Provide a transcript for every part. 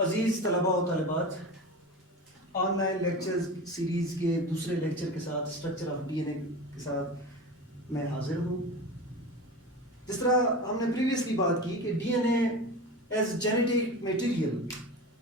अजीज़ तलबा और तलबात, online lectures series के दूसरे लेक्चर के साथ स्ट्रक्चर ऑफ डीएनए के साथ मैं हाजिर हूँ। जिस तरह हमने प्रीवियसली बात की कि डीएनए एज जेनेटिक मटेरियल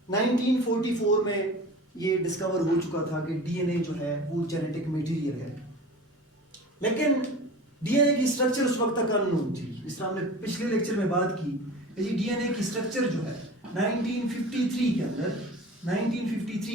1944 में ये डिस्कवर हो चुका था कि डीएनए जो है वो जेनेटिक मटेरियल है, लेकिन डीएनए की स्ट्रक्चर उस वक्त तक अननोन थी। जिस तरह हमने पिछले लेक्चर में बात की कि डीएनए की स्ट्रक्चर जो है 1953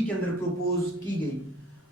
के अंदर प्रपोज की गई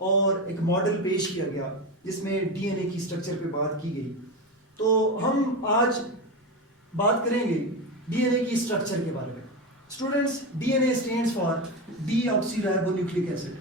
और एक मॉडल पेश किया गया जिसमें डीएनए की स्ट्रक्चर पे बात की गई। तो हम आज बात करेंगे डीएनए की स्ट्रक्चर के बारे में। Students, DNA stands for deoxyribonucleic acid.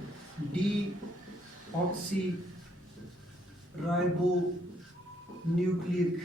Deoxyribonucleic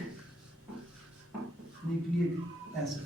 acid.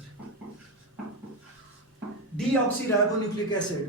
Deoxyribonucleic acid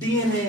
DNA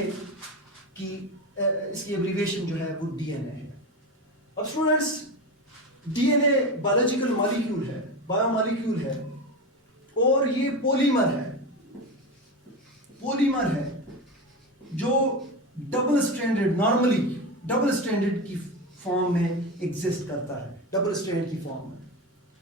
की इसकी एब्रीविएशन जो है वो डीएनए है। अब स्टूडेंट्स, डीएनए बायोलॉजिकल मॉलिक्यूल है, बायोमॉलिक्यूल है, और ये पॉलीमर है जो double stranded, normally double stranded की फॉर्म में एग्जिस्ट करता है, डबल स्ट्रैंड की फॉर्म में।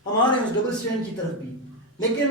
हमारे उस डबल स्ट्रैंड की तरफ भी, लेकिन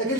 अगर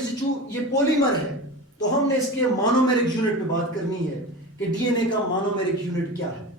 ये पॉलीमर है तो हमने इसके मोनोमेरिक यूनिट पे बात करनी है कि डीएनए का मोनोमेरिक यूनिट क्या है।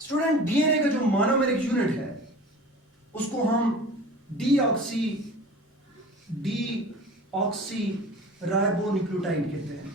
स्टूडेंट, डीएनए का जो मोनोमेरिक यूनिट है उसको हम डीऑक्सीराइबोन्यूक्लियोटाइड कहते हैं।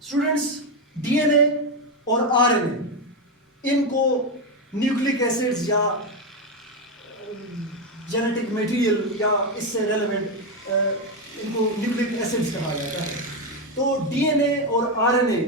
स्टूडेंट्स, डीएनए और आरएनए इनको न्यूक्लिक एसिड्स या जेनेटिक मटेरियल या इससे रेलेवेंट इनको न्यूक्लिक एसिड्स कहा जाता है। तो डीएनए और आरएनए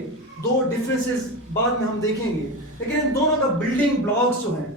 दो डिफरेंसेस बाद में हम देखेंगे, लेकिन इन दोनों का बिल्डिंग ब्लॉक्स जो हैं,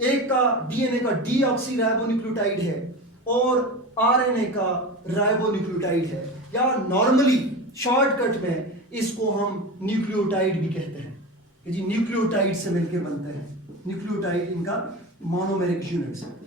एक का डीएनए का डीऑक्सीराइबोन्यूक्लियोटाइड है और आरएनए का राइबोन्यूक्लियोटाइड है, या नॉर्मली शॉर्टकट में इसको हम न्यूक्लियोटाइड भी कहते हैं कि जी न्यूक्लियोटाइड से मिलकर बनते हैं। न्यूक्लियोटाइड इनका मोनोमेरिक यूनिट्स है।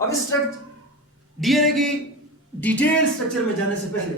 अब इस डीएनए की डिटेल स्ट्रक्चर में जाने से पहले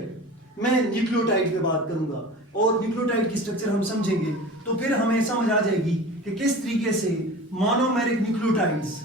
मैं न्यूक्लियोटाइड पे बात करूंगा, और न्यूक्लियोटाइड की स्ट्रक्चर हम समझेंगे तो फिर हमें समझ आ जाएगी कि किस तरीके से मोनोमेरिक न्यूक्लियोटाइड्स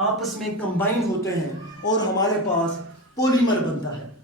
आपस में कंबाइन होते हैं और हमारे पास पॉलीमर बनता है।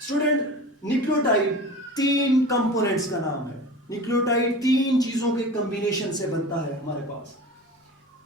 स्टूडेंट, न्यूक्लियोटाइड 3 कंपोनेंट्स का नाम है। न्यूक्लियोटाइड 3 चीजों के कॉम्बिनेशन से बनता है हमारे पास।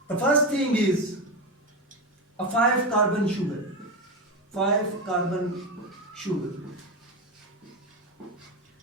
The first thing is a 5-carbon sugar. 5-carbon sugar.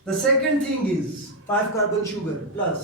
The second thing is 5-carbon sugar plus.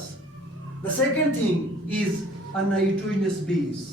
The second thing is a nitrogenous base.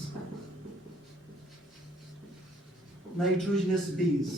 Nitrogenous base.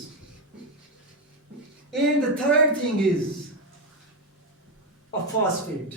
And the third thing is a phosphate.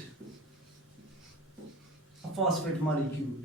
A phosphate molecule.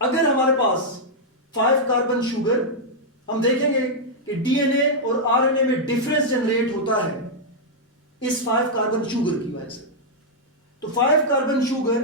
अगर हमारे पास 5-कार्बन sugar, हम देखेंगे कि DNA और RNA में difference generate होता है इस 5-कार्बन शुगर की वजह से। तो 5-कार्बन शुगर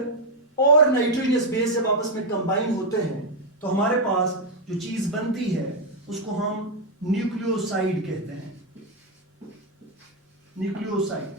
और नाइट्रोजनस बेस जब आपस में कंबाइन होते हैं तो हमारे पास जो चीज बनती है उसको हम न्यूक्लियोसाइड कहते हैं। न्यूक्लियोसाइड,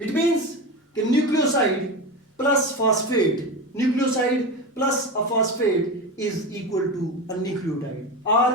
इट मींस कि nucleoside plus phosphate, nucleoside plus a phosphate is equal to a nucleotide, or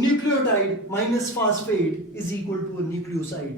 nucleotide minus phosphate is equal to a nucleoside.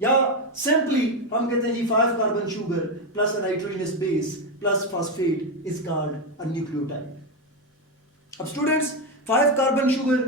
या simply हम कहते हैं जी 5-कार्बन sugar plus a nitrogenous base plus phosphate is called a nucleotide. अब students, 5-कार्बन sugar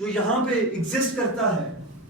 जो यहाँ पे exist करता है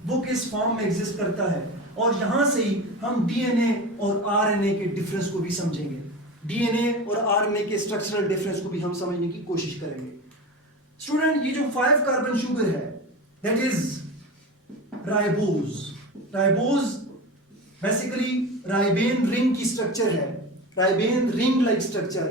वो किस फॉर्म में एग्जिस्ट करता है, और यहाँ से ही हम डीएनए और आरएनए के डिफरेंस को भी समझेंगे। डीएनए और आरएनए के स्ट्रक्चरल डिफरेंस को भी हम समझने की कोशिश करेंगे। स्टूडेंट, ये जो 5-कार्बन शुगर है दैट इज राइबोज बेसिकली राइबेन रिंग की स्ट्रक्चर है, राइबेन रिंग लाइक स्ट्रक्चर।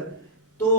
तो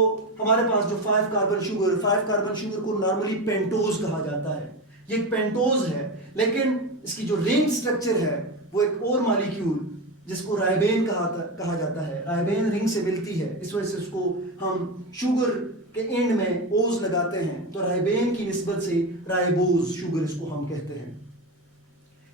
हमारे पास जो 5-कार्बन शुगर को नॉर्मली पेंटोज कहा जाता है। ये एक पेंटोज है, लेकिन इसकी जो रिंग स्ट्रक्चर है वो एक और मॉलिक्यूल जिसको राइबेन कहा जाता है, राइबेन रिंग से मिलती है, इस वजह से उसको हम शुगर के एंड में ओज लगाते हैं तो राइबेन की निस्बत से राइबोज शुगर इसको हम कहते हैं।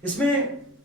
इसमें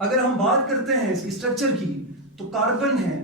अगर हम बात करते हैं इसकी स्ट्रक्चर की तो कार्बन है,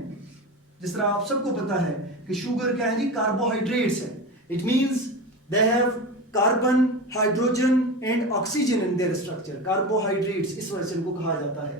जिस तरह आप सबको पता है कि शुगर क्या है जी, कार्बोहाइड्रेट्स है। It means they have carbon, hydrogen and oxygen in their structure. Carbohydrates इस वजह से इनको कहा जाता है।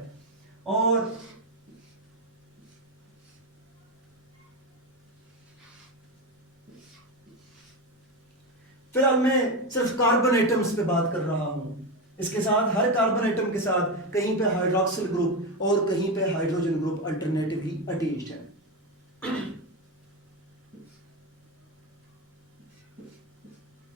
और फिलहाल मैं सिर्फ कार्बन एटम्स पे बात कर रहा हूं। इसके साथ हर कार्बन एटम के साथ कहीं पे हाइड्रोक्सिल ग्रुप और कहीं पे हाइड्रोजन ग्रुप अल्टरनेटिवली अटैच्ड है।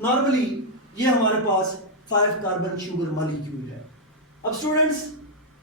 नॉर्मली ये हमारे पास 5 कार्बन शुगर मॉलिक्यूल है। अब स्टूडेंट्स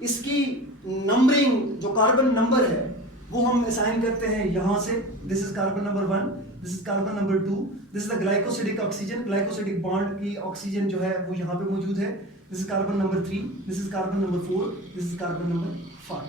इसकी नंबरिंग, जो कार्बन नंबर है वो हम असाइन करते हैं यहां से। This is carbon number 1, this is carbon number 2, this is the glycosidic oxygen. Glycosidic bond की ऑक्सीजन जो है वो यहां पे मौजूद है। This is carbon number 3, this is carbon number 4, this is carbon number 5।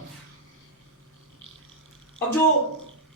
अब जो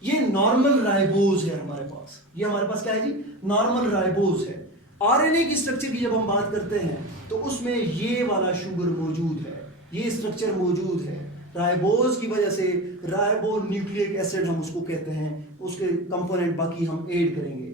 ये नॉर्मल राइबोज है हमारे पास, ये हमारे पास क्या है जी, नॉर्मल राइबोज है। आरएनए की स्ट्रक्चर की जब हम बात करते हैं तो उसमें ये वाला शुगर मौजूद है, ये स्ट्रक्चर मौजूद है। राइबोज की वजह से राइबो न्यूक्लिक एसिड हम उसको कहते हैं, उसके कंपोनेंट बाकी हम ऐड करेंगे।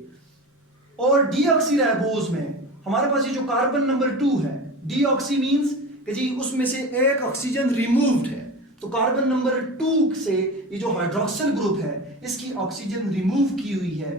और डीऑक्सी राइबोज में हमारे पास ये जो कार्बन नंबर 2 है, डीऑक्सी मींस कि जी उसमें से एक ऑक्सीजन रिमूव्ड है। तो कार्बन नंबर 2 से ये जो हाइड्रोक्सिल ग्रुप है इसकी ऑक्सीजन रिमूव की हुई है।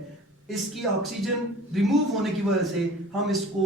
इसकी ऑक्सीजन रिमूव होने की वजह से हम इसको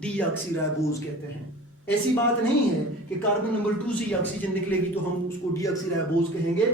डीऑक्सी राइबोज कहते हैं। ऐसी बात नहीं है कि कार्बन नंबर 2 से ऑक्सीजन निकलेगी तो हम उसको डीऑक्सी राइबोज कहेंगे।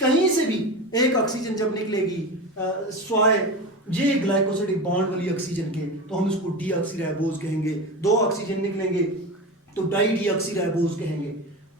कहीं से भी एक ऑक्सीजन जब निकलेगी स्वाय ये ग्लाइकोसिडिक बॉन्ड वाली ऑक्सीजन के, तो हम इसको डीऑक्सी राइबोज कहेंगे। 2 ऑक्सीजन निकलेंगे तो डाई डीऑक्सी राइबोज कहेंगे।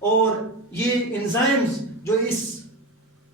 और ये एंजाइम्स जो इस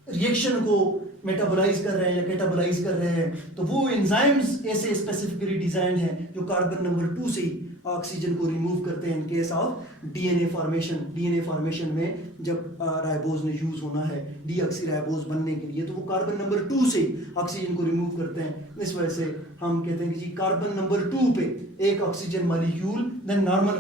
रिएक्शन को मेटाबोलाइज कर रहे हैं या कैटाबोलाइज कर रहे हैं, तो वो एंजाइम्स ऐसे स्पेसिफिकली डिजाइन हैं जो कार्बन नंबर 2 से ऑक्सीजन को रिमूव करते हैं in case of DNA formation. DNA formation में जब राइबोज ने यूज होना है डीऑक्सी राइबोज बनने के लिए, तो वो कार्बन नंबर 2 से ऑक्सीजन को रिमूव करते हैं। इस वजह से हम कहते हैं कि जी कार्बन नंबर 2 पे एक oxygen molecule, then normal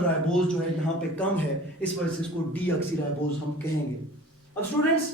ribose जो है यहाँ पे कम है, इस वजह से इसको डीऑक्सी राइबोज हम कहेंगे। अब स्टूडेंट्स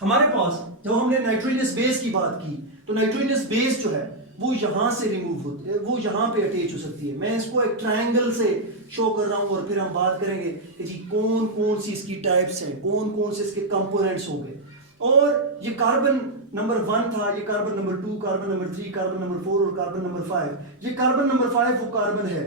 हमारे पास जब हमने नाइट्रोजनस बेस की बात की, तो नाइट्रोजनस बेस जो है वो यहां से रिमूव होती है, वो यहां पे अटैच हो सकती है। मैं इसको एक ट्रायंगल से शो कर रहा हूं और फिर हम बात करेंगे कि जी कौन कौन सी इसकी टाइप्स हैं, कौन कौन से इसके कंपोनेंट्स होंगे। और ये कार्बन नंबर 1 था, ये carbon number 2, carbon number 3, carbon number 4 और कार्बन नंबर 5। ये कार्बन नंबर 5 वो कार्बन है,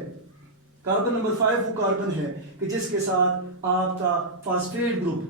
कार्बन नंबर 5 वो कार्बन है कि जिसके साथ आपका फास्फेट ग्रुप,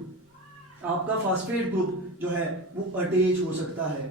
आपका फास्फेट ग्रुप जो है वो अटैच हो सकता है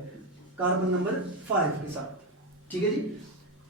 कार्बन नंबर 5 के साथ। ठीक है जी।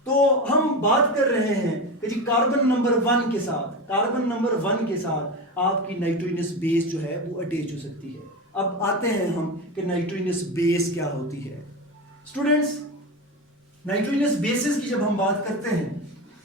तो हम बात कर रहे हैं कि जी कार्बन नंबर 1 के साथ, कार्बन नंबर 1 के साथ आपकी नाइट्रोजनस बेस जो है वो अटैच हो सकती है। अब आते हैं हम कि नाइट्रोजनस बेस क्या होती है। स्टूडेंट्स नाइट्रोजनस बेसिस की जब हम बात करते हैं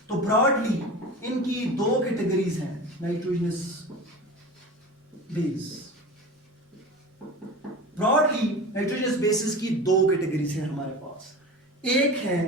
तो ब्रॉडली इनकी 2 कैटेगरीज हैं nitrogenous base. Broadly nitrogenous bases की 2 कैटेगरीज हैं हमारे पास। एक है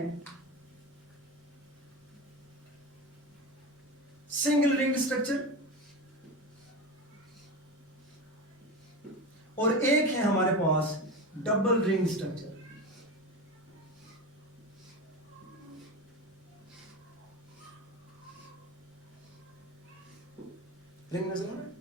सिंगल रिंग स्ट्रक्चर और एक है हमारे पास डबल रिंग स्ट्रक्चर। रिंग नजर आ रहा है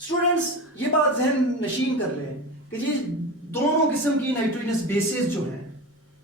स्टूडेंट्स? ये बात जहन नशीन कर लें कि ये दोनों किस्म की नाइट्रोजनस बेसिस जो हैं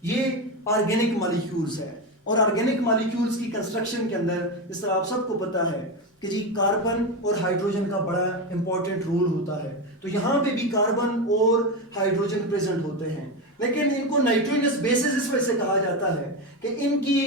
ये ऑर्गेनिक मॉलिक्यूल्स है। और ऑर्गेनिक मॉलिक्यूल्स की कंस्ट्रक्शन के अंदर इस तरह आप सबको पता है कि जी कार्बन और हाइड्रोजन का बड़ा इंपॉर्टेंट रोल होता है। तो यहाँ पे भी कार्बन और हाइड्रोजन प्रेजेंट होते हैं, लेकिन इनको नाइट्रोजनस बेसिस इस वजह से कहा जाता है कि इनकी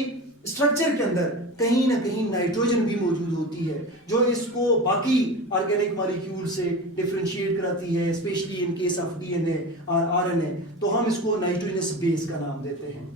स्ट्रक्चर के अंदर कहीं ना कहीं नाइट्रोजन भी मौजूद होती है, जो इसको बाकी ऑर्गेनिक मॉलिक्यूल से डिफरेंशिएट कराती है, specially in case of DNA और आरएनए, तो हम इसको नाइट्रोजनस बेस का नाम देते हैं।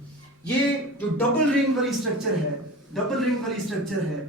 ये जो डबल रिंग वाली स्ट्रक्चर है, डबल रिंग वाली स्ट्रक्चर है,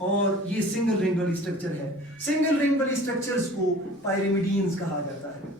और ये सिंगल रिंग वाली स्ट्रक्चर है। सिंगल रिंग वाली स्ट्रक्चर्स को पायरिमिडीन्स कहा जाता है,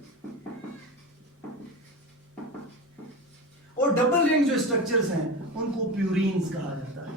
और डबल रिंग जो स्ट्रक्चर्स हैं उनको प्यूरीन्स कहा जाता है।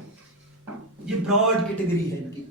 ये ब्रॉड कैटेगरी है इनकी,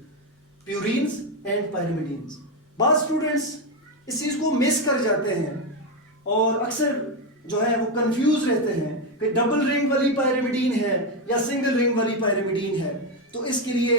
प्यूरीन्स एंड पायरिमिडीन्स। बाद स्टूडेंट्स इस चीज को मिस कर जाते हैं और अक्सर जो है वो कंफ्यूज रहते हैं कि डबल रिंग वाली पायरिमिडीन है या सिंगल रिंग वाली पायरिमिडीन है। तो इसके लिए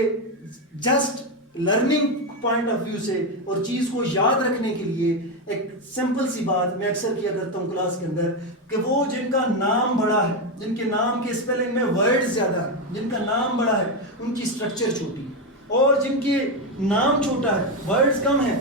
just learning point of view से और चीज को याद रखने के लिए एक सिंपल सी बात मैं अक्सर किया करता हूँ क्लास के अंदर, कि वो जिनका नाम बड़ा है, जिनके नाम के स्पेलिंग में वर्ड्स ज्यादा है, जिनका नाम बड़ा है उनकी स्ट्रक्चर छोटी, और जिनके नाम छोटा है वर्ड्स कम है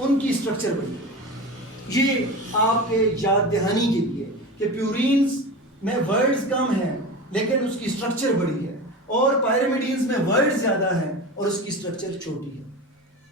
उनकी स्ट्रक्चर बड़ी। ये आपके याद दहानी के लिए कि प्यूरीन्स में वर्ड्स कम है लेकिन उसकी स्ट्रक्चर बड़ी है, और पायरिमिडीन्स में वर्ड्स ज्यादा है और उसकी स्ट्रक्चर छोटी है।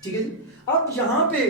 ठीक है जी। अब यहाँ पे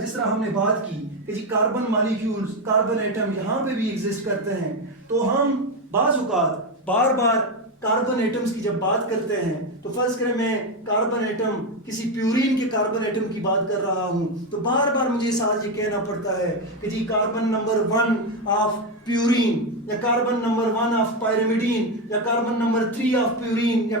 जिस तरह हमने बात की कि जी कार्बन मॉलिक्यूल्स, कार्बन एटम यहाँ पे भी एग्जिस्ट करते हैं, तो हम बाज़ औक़ात बार बार कार्बन एटम्स की जब बात करते हैं तो फर्ज करें मैं कार्बन एटम, किसी प्यूरीन के कार्बन एटम की बात कर रहा हूँ, तो बार बार मुझे साथ ये कहना पड़ता है कि जी कार्बन नंबर 1 ऑफ प्यूरीन, या कार्बन नंबर 1 ऑफ पायरिमिडीन, या कार्बन नंबर 3 ऑफ प्यूरीन, या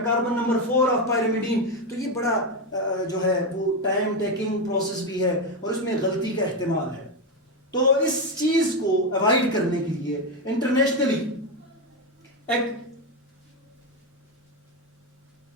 कार्बन नंबर 4 ऑफ पायरिमिडीन। तो ये बड़ा जो है वो टाइम टेकिंग प्रोसेस भी है और उसमें गलती का एहतमाल है। तो इस चीज को अवॉइड करने के लिए इंटरनेशनली एक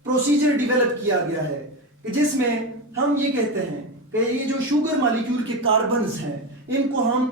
प्रोसीजर डेवलप किया गया है कि जिसमें हम ये कहते हैं कि ये जो शुगर मॉलिक्यूल के कार्बन्स हैं इनको हम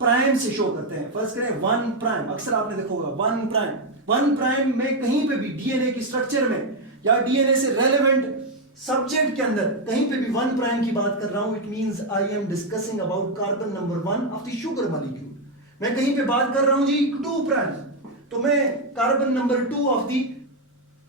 प्राइम से शो करते हैं। फर्स्ट करें 1 प्राइम, अक्सर आपने देखा होगा 1 प्राइम में कहीं पे भी डीएनए की स्ट्रक्चर में या डीएनए से रेलेवेंट सब्जेक्ट के अंदर कहीं पे भी 1 प्राइम की बात कर रहा हूं, it means I am discussing about carbon number 1 of the sugar molecule. मैं कहीं पे बात कर रहा हूं जी 2 प्राइम, तो मैं carbon number 2 of the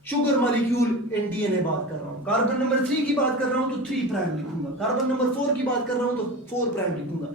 sugar molecule in DNA बात कर रहा हूं। कार्बन नंबर 3 की बात कर रहा हूं तो 3 प्राइम लिखूंगा, कार्बन नंबर 4 की बात कर रहा हूं तो 4 प्राइम लिखूंगा।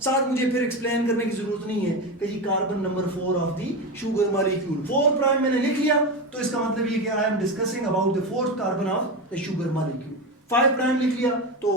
साथ मुझे फिर एक्सप्लेन करने की जरूरत नहीं है कि जी carbon number 4 of the sugar molecule, 4 prime मैंने लिख लिया तो इसका मतलब ये कि I am discussing about the 4th carbon of the sugar molecule. 5 prime लिख लिया तो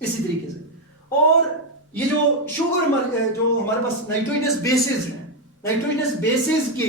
इसी तरीके से। और ये जो शुगर जो हमारे पास नाइट्रोजनस बेसिस है, नाइट्रोजनस बेसिस के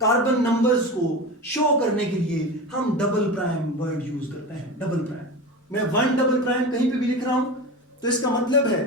कार्बन नंबर्स को शो करने के लिए हम डबल प्राइम वर्ड यूज करते हैं। डबल प्राइम, मैं 1 डबल प्राइम कहीं पे भी लिख रहा हूं तो इसका मतलब है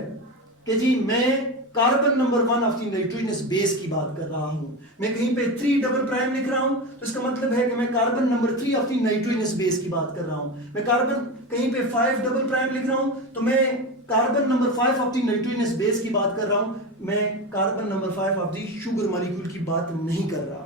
कि जी मैं carbon number 1 of the nitrogenous base की बात कर रहा हूं। मैं कहीं पे 3 डबल प्राइम लिख रहा हूं तो इसका मतलब है कि मैं carbon number 3 of the nitrogenous base की बात कर रहा हूं। मैं कार्बन कहीं पे 5 डबल प्राइम लिख रहा हूं तो मैं carbon number 5 of the nitrogenous base की बात कर रहा हूं। मैं carbon number 5 of the sugar molecule की बात नहीं कर रहा।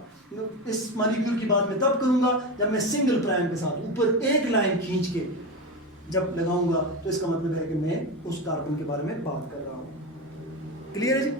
इस मॉलिक्यूल की बात मैं तब करूंगा जब मैं सिंगल प्राइम के साथ ऊपर एक लाइन खींच के जब लगाऊंगा, तो इसका मतलब है कि मैं उस कार्बन के बारे में बात कर रहा हूं। क्लियर है जी?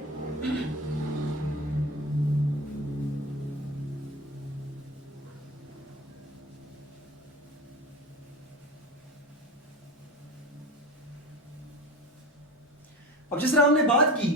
अब जिस तरह हमने बात की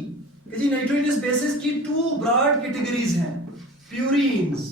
कि जी नाइट्रोजनस बेसिस की 2 ब्रॉड कैटेगरीज हैं, प्यूरीन्स।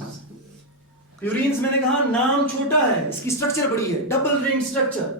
प्यूरीन्स मैंने कहा नाम छोटा है, इसकी स्ट्रक्चर बड़ी है, डबल रिंग स्ट्रक्चर।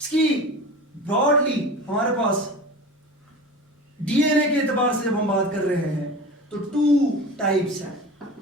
इसकी ब्रॉडली हमारे पास डीएनए के एतबार से जब हम बात कर रहे हैं तो 2 टाइप्स हैं,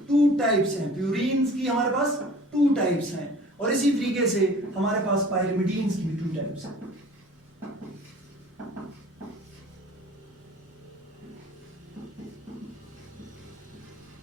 2 टाइप्स हैं प्यूरीन्स की, हमारे पास 2 टाइप्स हैं। और इसी तरीके से हमारे पास पायरिमिडीन्स की भी 2 टाइप्स हैं।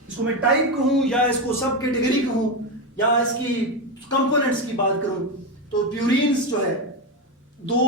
इसको मैं टाइप कहूं या इसको सब कैटेगरी कहूं या इसकी कंपोनेंट्स की बात करूं, तो प्यूरीन्स जो है 2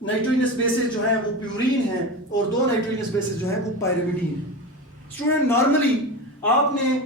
नाइट्रोजनस बेसिस जो है वो प्यूरीन है और 2 नाइट्रोजनस बेसिस जो है वो पायरिमिडीन है। स्टूडेंट नॉर्मली आपने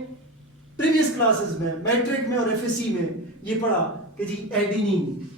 प्रीवियस क्लासेस में, मैट्रिक में और एफएससी में ये पढ़ा कि जी adenine,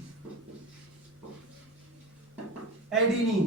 adenine,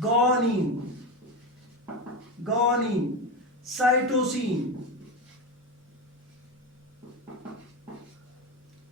guanine, guanine, cytosine,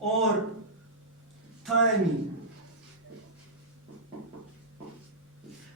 और थायमीन।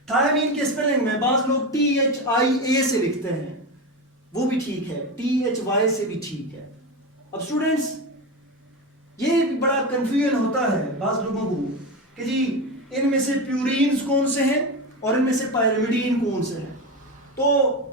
थायमीन के स्पेलिंग में बाज लोग THIA से लिखते हैं, वो भी ठीक है, THY से भी ठीक है। अब स्टूडेंट्स ये भी बड़ा कंफ्यूजन होता है बाज लोगों को कि जी इनमें से प्यूरीन्स कौन से हैं और इनमें से पायरिमिडीन कौन से हैं। तो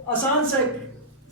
आसान सा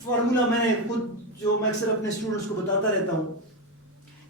फार्मूला मैंने खुद जो मैं अक्सर अपने स्टूडेंट्स को बताता रहता हूं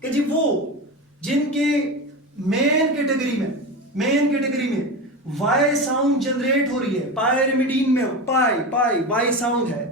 कि जी वो जिनके मेन कैटेगरी में वाई साउंड जनरेट हो रही है, पायरिमिडीन में पाई वाई साउंड है,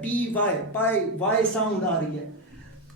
पाई वाई साउंड आ रही है,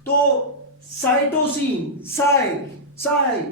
तो साइटोसिन साई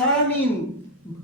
थायमीन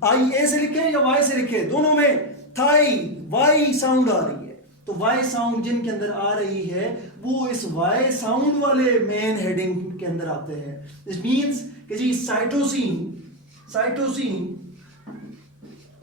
IA से लिखे या Y से लिखे, दोनों में थाई वाई साउंड आ रही है। तो वाई साउंड जिनके अंदर आ रही है वो इस वाई साउंड वाले मेन हेडिंग के अंदर आते हैं। दिस मींस कि जी cytosine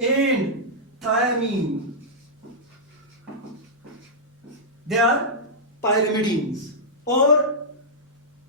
and thymine they are pyrimidines. और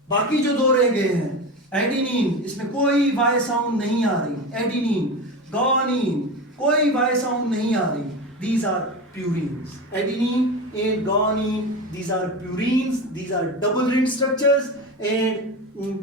बाकी जो दो रह गए हैं, एडिनिन, इसमें कोई वाई साउंड नहीं आ रही, एडिनिन, गुआनिन, कोई वाई साउंड नहीं आ रही, these are purines. Adenine and guanine, these are purines, these are double ring structures, and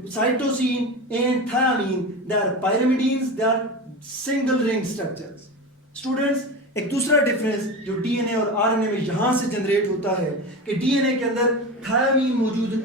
cytosine and thiamine, they are pyrimidines, they are single ring structures. Students, एक दूसरा difference जो DNA और RNA में यहां से generate होता है कि डीएनए के अंदर थायमीन मौजूद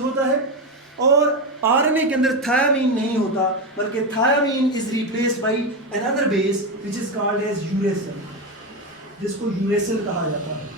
होता है और आरएनए के अंदर थायमीन नहीं होता, बल्कि thymine is replaced by another base which is called as uracil, जिसको यूरेसिल कहा जाता है।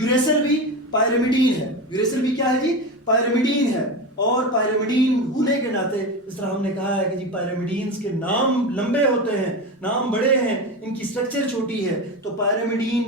यूरेसिल भी पायरिमिडीन है, यूरेसिल भी क्या है जी, पायरिमिडीन है। और पायरिमिडीन होने के नाते इस तरह हमने कहा है कि जी पायरिमिडीन्स के नाम लंबे होते हैं, नाम बड़े हैं, इनकी स्ट्रक्चर छोटी है। तो पायरिमिडीन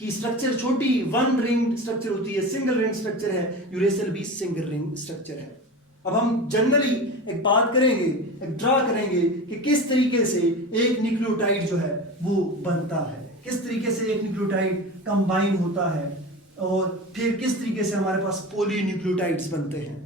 की स्ट्रक्चर छोटी वन रिंग स्ट्रक्चर होती है, सिंगल रिंग स्ट्रक्चर है, यूरेसिल भी सिंगल रिंग स्ट्रक्चर है। अब हम जनरली एक बात करेंगे, एक ड्रा करेंगे कि किस तरीके से एक न्यूक्लियोटाइड जो है वो बनता है, किस तरीके से एक न्यूक्लियोटाइड कंबाइन होता है और फिर किस तरीके से हमारे पास पॉली न्यूक्लियोटाइड्स बनते हैं।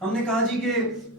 हमने कहा जी कि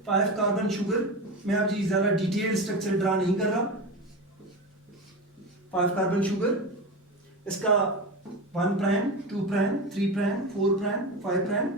5 कार्बन शुगर, मैं अब जी ज्यादा डिटेल स्ट्रक्चर ड्रा नहीं कर रहा। 5 कार्बन शुगर, इसका 1 prime, 2 prime, 3 prime, 4 prime, 5 prime.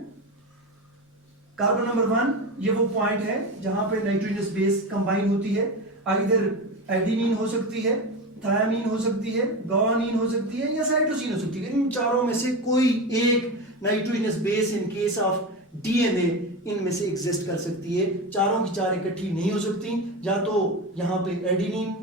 Carbon number 1 ये वो पॉइंट है जहां पे नाइट्रोजनस बेस कंबाइन होती है। आइदर एडेनिन हो सकती है, थायमीन हो सकती है, गुआनिन हो सकती है या साइटोसिन हो सकती है। इन चारों में से कोई एक nitrogenous base in case of DNA इनमें से एग्जिस्ट कर सकती है। चारों की चार इकट्ठी नहीं हो सकती, या तो यहाँ पे एडेनिन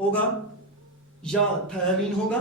होगा या थायमीन होगा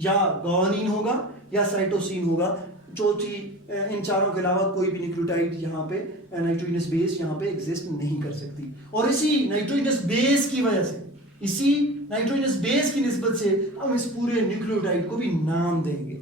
या गुआनिन होगा या साइटोसिन होगा। चौथी, इन चारों के अलावा कोई भी न्यूक्लियोटाइड यहाँ पे नाइट्रोजनस बेस यहाँ पे एग्जिस्ट नहीं कर सकती। और इसी नाइट्रोजनस बेस की वजह से, इसी नाइट्रोजनस बेस की निस्बत से हम इस पूरे न्यूक्लियोटाइड को भी नाम देंगे,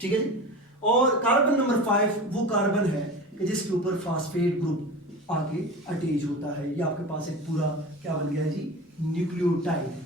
ठीक है जी। और कार्बन नंबर 5 वो कार्बन है कि जिसके ऊपर फास्फेट ग्रुप आगे अटैच होता है। ये आपके पास एक पूरा क्या बन गया है जी, न्यूक्लियोटाइड।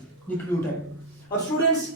अब स्टूडेंट्स,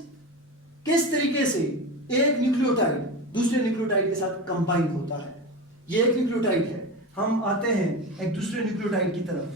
किस तरीके से एक न्यूक्लियोटाइड दूसरे न्यूक्लियोटाइड के साथ कंबाइन होता है। ये एक न्यूक्लियोटाइड है, हम आते हैं एक दूसरे न्यूक्लियोटाइड की तरफ।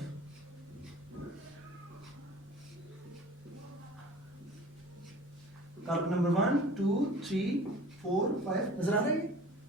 कार्बन नंबर 1 2 3 4 5 नजर आ रहा है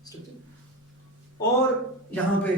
स्ट्रक्चर। और यहां पे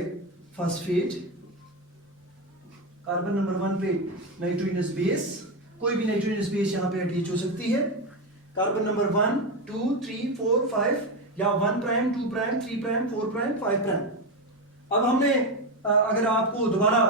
फास्फेट, कार्बन नंबर 1 पे नाइट्रोजनस बेस, कोई भी नाइट्रोजनस बेस यहां पे अटैच हो सकती है। कार्बन नंबर 1 2 3 4 5 या 1 prime 2 prime 3 prime 4 prime 5 prime. अब हमने अगर आपको दोबारा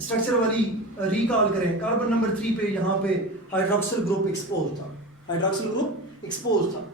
स्ट्रक्चर वाली रिकॉल करें, कार्बन नंबर 3 पे यहाँ पे हाइड्रोक्सिल ग्रुप एक्सपोज था, हाइड्रोक्सिल ग्रुप एक्सपोज था।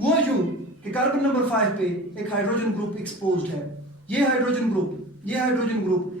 हुआ यूं कि कार्बन नंबर 5 पे एक हाइड्रोजन ग्रुप एक्सपोज्ड है। ये हाइड्रोजन ग्रुप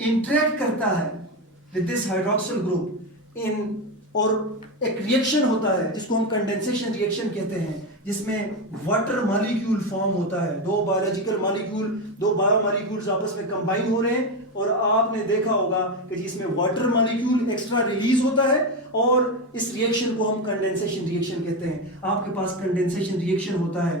इंटरेक्ट करता है with this hydroxyl group in, और एक रिएक्शन होता है जिसको हम कंडेंसेशन रिएक्शन कहते हैं, जिसमें वाटर मॉलिक्यूल फॉर्म होता है। दो बायोलॉजिकल मॉलिक्यूल, दो बायोमॉलिक्यूल्स आपस में कंबाइन हो रहे हैं, और आपने देखा होगा कि जिसमें वाटर मॉलिक्यूल एक्स्ट्रा रिलीज होता है और इस रिएक्शन को हम कंडेंसेशन रिएक्शन कहते हैं। आपके पास कंडेंसेशन रिएक्शन होता है,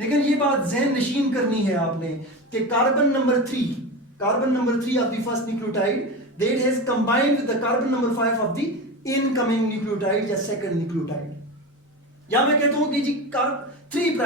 लेकिन ये बात ज़हन नशीन करनी है आपने कि carbon number 3 of the first nucleotide that has combined with the carbon number 5 of the incoming nucleotide या second nucleotide। या मैं कहता हूं कि जी 3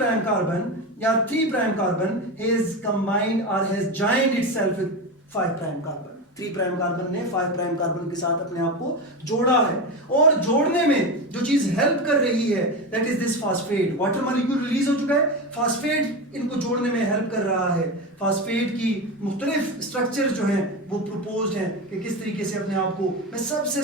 prime carbon या 3 prime carbon has combined or has joined itself with 5 prime carbon। 3 prime carbon ने 5 prime carbon के साथ अपने आप को जोड़ा है, और जोड़ने में जो चीज हेल्प कर रही है that is this phosphate. Water molecule release हो चुका है, फास्फेट इनको जोड़ने में हेल्प कर रहा है। फास्फेट की मुख्तलिफ स्ट्रक्चर जो हैं वो प्रपोज्ड हैं कि किस तरीके से अपने आप को, मैं सबसे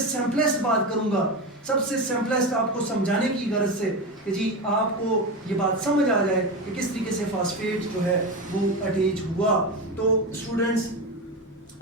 सिंपलेस्ट बात करूंगा, सबसे सिंपलेस्ट आपको समझाने की गरज से कि जी आपको ये बात समझ आ जाए कि किस तरीके से फास्फेट जो है वो अटैच हुआ। तो स्टूडेंट्स,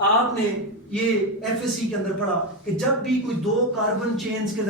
आपने ये एफएससी के अंदर पढ़ा कि जब भी कोई दो कार्बन चेन्स के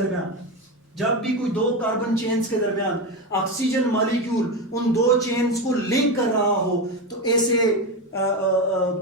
दरमियान ऑक्सीजन मॉलिक्यूल उन दो चेन्स को लिंक कर रहा हो तो ऐसे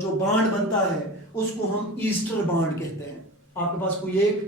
जो बॉन्ड बनता है उसको हम ईस्टर बॉन्ड कहते हैं। आपके पास कोई एक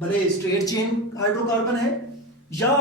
भले स्ट्रेट चेन हाइड्रोकार्बन है या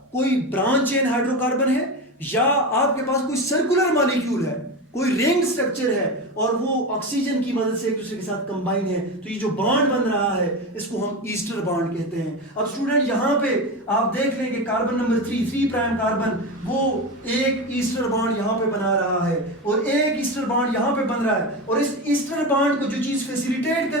कोई ब्रांच चेन हाइड्रोकार्बन है या आपके पास कोई सर्कुलर मॉलिक्यूल है, कोई रिंग स्ट्रक्चर है और वो ऑक्सीजन की मदद से एक दूसरे के साथ कंबाइन है, तो ये जो बॉन्ड बन रहा है इसको हम ईस्टर बॉन्ड कहते हैं। अब स्टूडेंट यहाँ पे आप देख लें कि कार्बन नंबर 3 प्राइम कार्बन वो एक ईस्टर बॉन्ड यहाँ पे बना रहा है और एक ईस्टर बॉन्ड यहाँ पे बन रहा है, और इस ईस्टर बॉन्ड को जो चीज फैसिलिटेट कर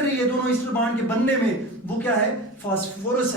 रही है दोनों ईस्टर बॉन्ड के बनने में वो क्या है? फास्फोरस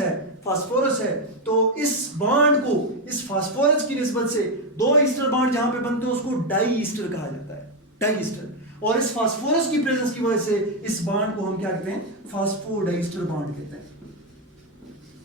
है। तो इस बॉन्ड को, इस फास्फोरस की निस्बत से दो ईस्टर बॉन्ड जहां पे बनते हैं उसको डाई ईस्टर कहा जाता है, डाई ईस्टर। और इस फास्फोरस की प्रेजेंस की वजह से इस बॉन्ड को हम क्या कहते हैं? फास्फोडाइस्टर बॉन्ड कहते हैं,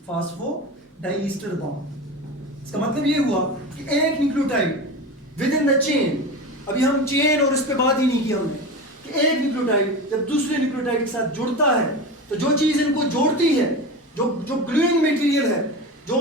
फास्फोडाइस्टर बॉन्ड। इसका मतलब ये हुआ कि एक nucleotide with in the chain, अभी हम चेन और इस पे बात ही नहीं की हमने, कि एक न्यूक्लियोटाइड जब दूसरे न्यूक्लियोटाइड के साथ जुड़ता है तो जो चीज इनको जोड़ती है, जो ग्लूइंग मटेरियल है, जो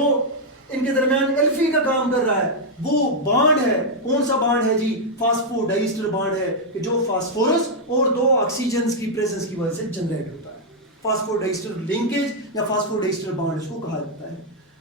इनके दरमियान एल्फी का काम कर रहा है, वो बॉन्ड है। कौन सा बॉन्ड है जी? फास्फोडाइस्टर बॉन्ड है, कि जो फास्फोरस और दो ऑक्सीजन की प्रेजेंस की वजह से जनरेट होता है। फास्फोडाइस्टर लिंकेज या फास्फोडाइस्टर बॉन्ड इसको कहा जाता है।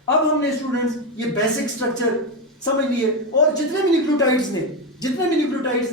अब हमने स्टूडेंट्स ये बेसिक स्ट्रक्चर समझ लिए, और जितने भी न्यूक्लियोटाइड्स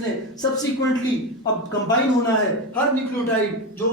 ने सब्सिक्वेंटली अब कंबाइन होना है, हर न्यूक्लियोटाइड जो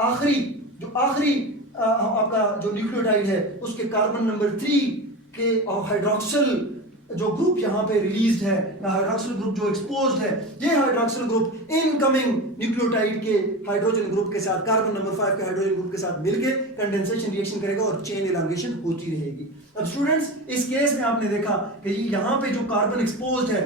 आखिरी आपका जो न्यूक्लियोटाइड है उसके कार्बन नंबर 3 के हाइड्रोक्सिल जो ग्रुप यहाँ पे रिलीज्ड है, या हाइड्रोक्सिल ग्रुप जो एक्सपोज्ड है, ये हाइड्रोक्सिल ग्रुप इनकमिंग न्यूक्लियोटाइड के हाइड्रोजन ग्रुप के साथ, कार्बन नंबर 5 के हाइड्रोजन ग्रुप के साथ मिलके कंडेंसेशन रिएक्शन करेगा और चेन इलांगेशन होती रहेगी। अब स्टूडेंट्स, इस केस में आपने देखा कि यहाँ पे जो कार्बन एक्सपोज्ड है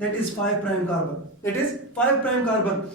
दैट इज 5 प्राइम कार्बन,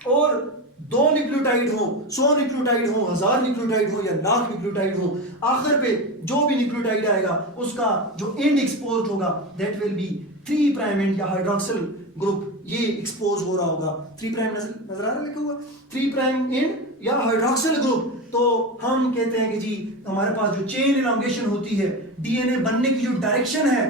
और 2 न्यूक्लियोटाइड हो, 100 न्यूक्लियोटाइड हो, 1000 न्यूक्लियोटाइड हो या लाख न्यूक्लियोटाइड हो, आखिर पे जो भी न्यूक्लियोटाइड आएगा उसका जो एंड एक्सपोज्ड होगा that will be 3 prime and या हाइड्रोक्सिल ग्रुप, ये एक्सपोज हो रहा होगा। 3 प्राइम नजर आ रहा है लिखा हुआ, 3 प्राइम एंड या हाइड्रोक्सिल ग्रुप। तो हम कहते हैं कि जी हमारे पास जो चेन इलांगेशन होती है, डीएनए बनने की जो डायरेक्शन है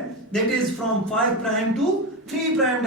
that is from 5 prime to 3 prime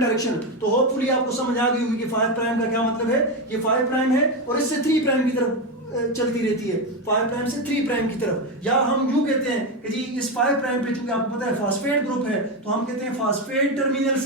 direction, तो होपफुली आपको समझ आ गई होगी कि 5 प्राइम का क्या मतलब है। ये 5 प्राइम है और इससे 3 प्राइम की तरफ चलती रहती है, 5 प्राइम से 3 प्राइम की तरफ। या हम यूं कहते हैं कि जी इस 5 प्राइम पे चूंकि आपको पता है फास्फेट ग्रुप है, तो हम कहते हैं फास्फेट टर्मिनल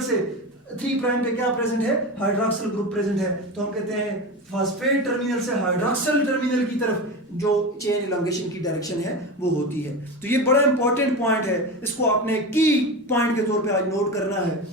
से 3 प्राइम पे क्या प्रेजेंट है? हाइड्रोक्सिल ग्रुप प्रेजेंट है। तो हम कहते हैं फास्फेट टर्मिनल से हाइड्रोक्सिल टर्मिनल की तरफ जो चेन इलांगेशन की डायरेक्शन है वो होती है। तो ये बड़ा इंपॉर्टेंट पॉइंट है, इसको आपने की पॉइंट के तौर पे आज नोट करना है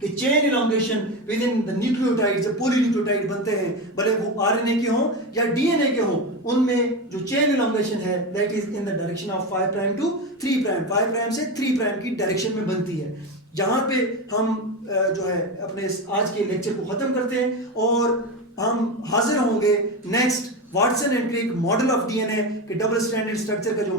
कि chain elongation with in the nucleotide, जब पॉलीन्यूक्लियोटाइड बनते हैं, भले वो आरएनए के हों या डीएनए के हों, उनमें जो चेन इलांगेशन है that is in the direction of 5 prime to 3 prime, 5 prime से 3 प्राइम की डायरेक्शन में बनती है। जहां पे हम जो है अपने आज के लेक्चर को खत्म करते हैं और हम हाजिर होंगे next Watson and Crick model of DNA के डबल स्ट्रैंडेड स्ट्रक्चर का जो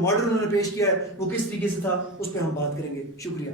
मॉडल उन्होंने पेश किया है वो किस तरीके से था, उस पर हम बात करेंगे। शुक्रिया।